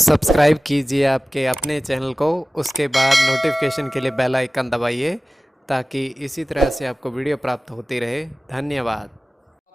Subscribe कीजिए आपके अपने चैनल को, उसके बाद नोटिफिकेशन के लिए बेल आइकन दबाइए ताकि इसी तरह से आपको वीडियो प्राप्त होती रहे। धन्यवाद।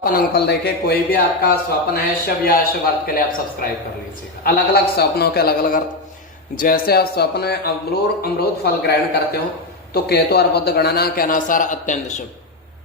अपन अंकल देखे कोई भी आपका स्वप्न है शुभ या अशुभ अर्थ के लिए आप सब्सक्राइब कर लीजिएगा। अलग अलग स्वप्नों के अलग अलग अर्थ। जैसे आप स्वप्न में अमरूद फल ग्रहण करते हो तो केतु और बुध गणना के अनुसार अत्यंत शुभ।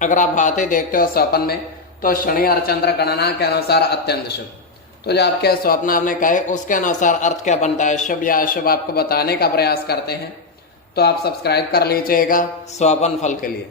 अगर आप हाथी देखते हो स्वप्न में तो शनि और चंद्र गणना के अनुसार अत्यंत शुभ। तो जो आपके स्वप्न आपने कहे उसके अनुसार अर्थ क्या बनता है, शुभ या अशुभ, आपको बताने का प्रयास करते हैं। तो आप सब्सक्राइब कर लीजिएगा स्वप्न फल के लिए।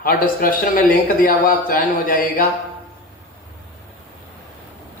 और डिस्क्रिप्शन में लिंक दिया हुआ, आप ज्वाइन हो जाइएगा।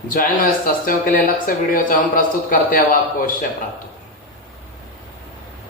ज्वाइन हुए सदस्यों के लिए अलग से वीडियो जो हम प्रस्तुत करते हैं वो आपको अवश्य प्राप्त हो।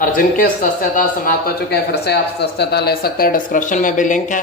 और जिनके सदस्यता समाप्त हो चुके हैं फिर से आप सदस्यता ले सकते हैं। डिस्क्रिप्शन में भी लिंक है,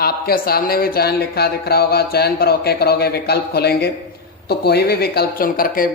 आपके सामने भी ज्वाइन लिखा दिख रहा होगा। ज्वाइन पर ओके करोगे, विकल्प खोलेंगे तो कोई भी विकल्प चुन करके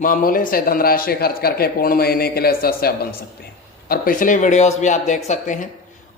मामूली से धनराशि खर्च करके पूर्ण महीने के लिए सदस्य बन सकते हैं। और पिछली वीडियोस भी आप देख सकते हैं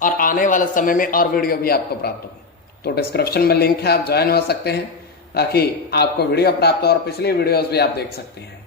और आने वाले समय में और वीडियो भी आपको प्राप्त होगी। तो डिस्क्रिप्शन में लिंक है, आप ज्वाइन हो सकते हैं ताकि आपको वीडियो प्राप्त हो और पिछली वीडियोस भी आप देख सकते हैं।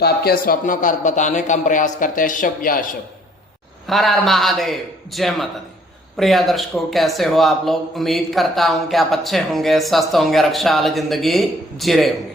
तो आपके स्वप्नों का अर्थ बताने का हम प्रयास करते हैं, शुभ या अशुभ। हर हर महादेव, जय माता दी। प्रिय दर्शकों, कैसे हो आप लोग? उम्मीद करता हूं कि आप अच्छे होंगे, स्वस्थ होंगे, रक्षा वाली जिंदगी जी रहे होंगे।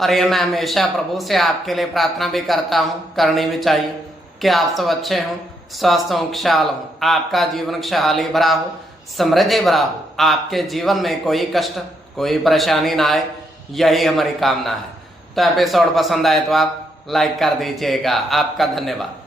और ये मैं हमेशा प्रभु से आपके लिए प्रार्थना भी करता हूं, करनी भी चाहिए कि आप सब अच्छे हों, स्वस्थ हों, खुशहाल हों, आपका जीवन खुशहाली भरा हो, समृद्धि भरा हो, आपके जीवन में कोई कष्ट कोई परेशानी ना आए, यही हमारी कामना है। तो एपिसोड पसंद आए तो आप लाइक कर दीजिएगा, आपका धन्यवाद।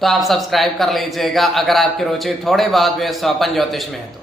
तो आप सब्सक्राइब कर लीजिएगा अगर आपकी रुचि थोड़ी बहुत भी स्वप्न ज्योतिष में है। तो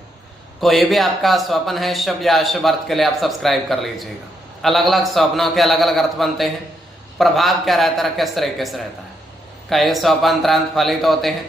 कोई भी आपका स्वप्न है शुभ या अशुभ अर्थ के लिए आप सब्सक्राइब कर लीजिएगा। अलग अलग स्वप्नों के अलग अलग अर्थ बनते हैं। प्रभाव क्या रहता है, किस तरीके से रहता है। कई स्वप्न तुरंत फलित होते हैं,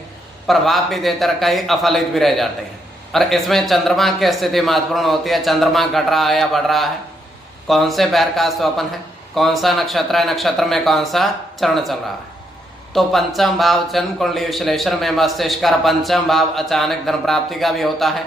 प्रभाव भी देते हैं, कई अफलित भी रह जाते हैं। और इसमें चंद्रमा की स्थिति महत्वपूर्ण होती है। चंद्रमा घट रहा है या बढ़ रहा है, कौन से पैर का स्वप्न है, कौन सा नक्षत्र है, नक्षत्र में कौन सा चरण चल रहा है। तो पंचम भाव जन्म कुंडली विश्लेषण में मस्तिष्क का पंचम भाव अचानक धन प्राप्ति का भी होता है।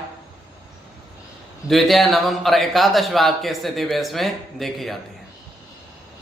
द्वितीय, नवम और एकादश भाव की स्थिति भी इसमें देखी जाती है।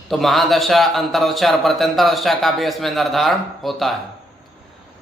तो महादशा, अंतरदशा और प्रत्यंतर का भी इसमें निर्धारण होता है।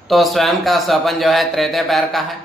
तो स्वयं का स्वप्न जो है तृतीय पैर का है।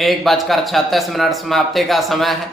1:36 समाप्ति का समय है।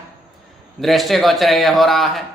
दृष्टिगोचर यह हो रहा है,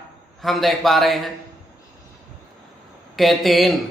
हम देख पा रहे हैं कि 3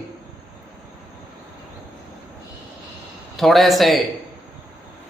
थोड़े से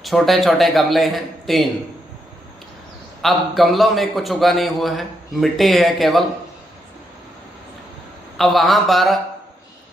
छोटे छोटे गमले हैं, 3। अब गमलों में कुछ उगा नहीं हुआ है, मिट्टी है केवल। अब वहां पर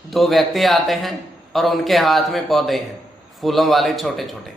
2 व्यक्ति आते हैं और उनके हाथ में पौधे हैं, फूलों वाले छोटे छोटे।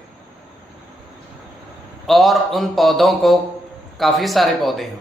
और उन पौधों को काफी सारे पौधे हैं,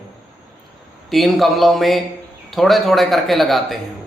3 गमलों में थोड़े थोड़े करके लगाते हैं।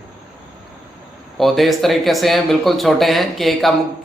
पौधे इस तरीके से हैं, बिल्कुल छोटे हैं कि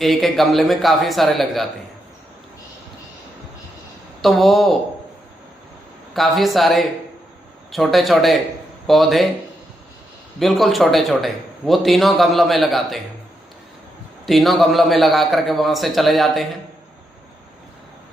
एक गमले में काफी सारे लग जाते हैं। तो वो काफी सारे छोटे छोटे पौधे, बिल्कुल छोटे छोटे, वो तीनों गमलों में लगाते हैं। तीनों गमलों में लगा करके वहां से चले जाते हैं।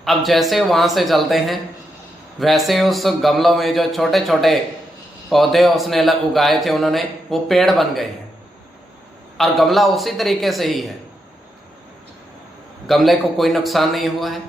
अब जैसे वहां से चलते हैं वैसे उस गमलों में जो छोटे छोटे पौधे उसने उगाए थे उन्होंने, वो पेड़ बन गए हैं। और गमला उसी तरीके से ही है, गमले को कोई नुकसान नहीं हुआ है।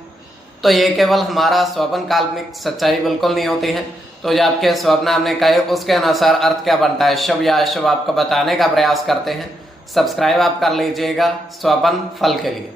तो ये केवल हमारा स्वप्न काल्पनिक, सच्चाई बिल्कुल नहीं होती है। तो जो आपके स्वप्न हमने कहे उसके अनुसार अर्थ क्या बनता है, शुभ या अशुभ, आपको बताने का प्रयास करते हैं। सब्सक्राइब आप कर लीजिएगा स्वप्न फल के लिए।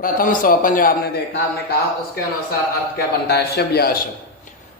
प्रथम स्वप्न जो आपने देखा, आपने कहा उसके अनुसार अर्थ क्या बनता है, शुभ या अशुभ।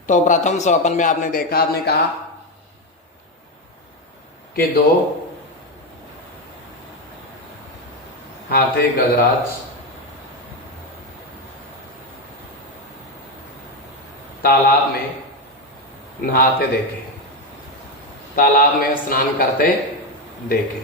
तो प्रथम स्वप्न में आपने देखा, आपने कहा कि 2 हाथी गजराज तालाब में नहाते देखे, तालाब में स्नान करते देखे।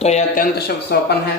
तो यह अत्यंत शुभ स्वप्न है।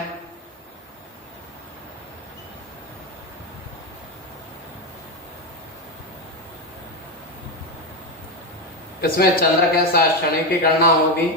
इसमें चंद्र के साथ शनि की गणना होगी।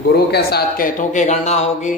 गुरु के साथ केतु की गणना होगी।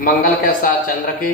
मंगल के साथ चंद्र की,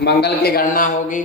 मंगल की गणना होगी।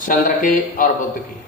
चंद्र की और बुध की।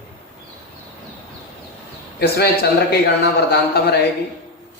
इसमें चंद्र की गणना वरदानता में रहेगी।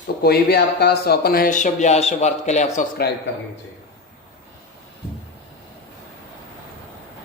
तो कोई भी आपका स्वप्न है शुभ या अशुभ अर्थ के लिए आप सब्सक्राइब कर लीजिए।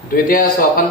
द्वितीय स्वप्न,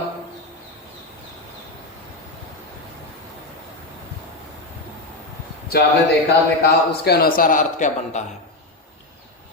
जो आपने देखा, आपने कहा, उसके अनुसार अर्थ क्या बनता है।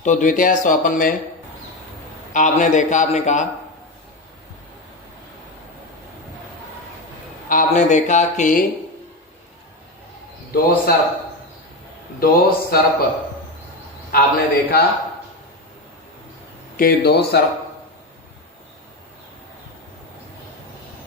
तो द्वितीय स्वप्न में आपने देखा, आपने कहा, आपने देखा कि दो सर्प आपने देखा कि दो सर्प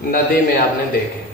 नदी में आपने देखे,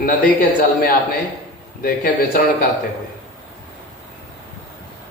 नदी के जल में आपने देखे विचरण करते हुए।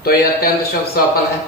तो यह अत्यंत शुभ स्वप्न है।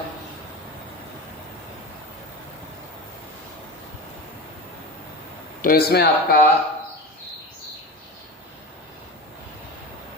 तो इसमें आपका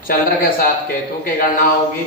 चंद्र के साथ केतु की गणना होगी,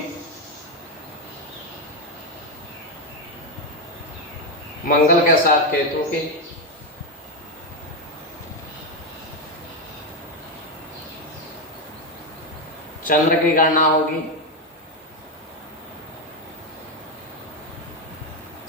मंगल के साथ केतु की, चंद्र की गणना होगी,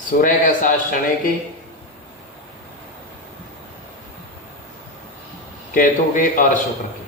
सूर्य के साथ शनि की, केतु की और शुक्र की।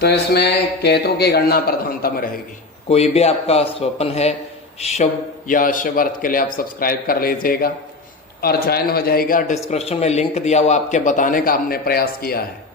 तो इसमें केतु की गणना प्रधानता में रहेगी। कोई भी आपका स्वप्न है शुभ या अशुभ अर्थ के लिए आप सब्सक्राइब कर लीजिएगा और ज्वाइन हो जाएगा। डिस्क्रिप्शन में लिंक दिया हुआ आपके बताने का हमने प्रयास किया है।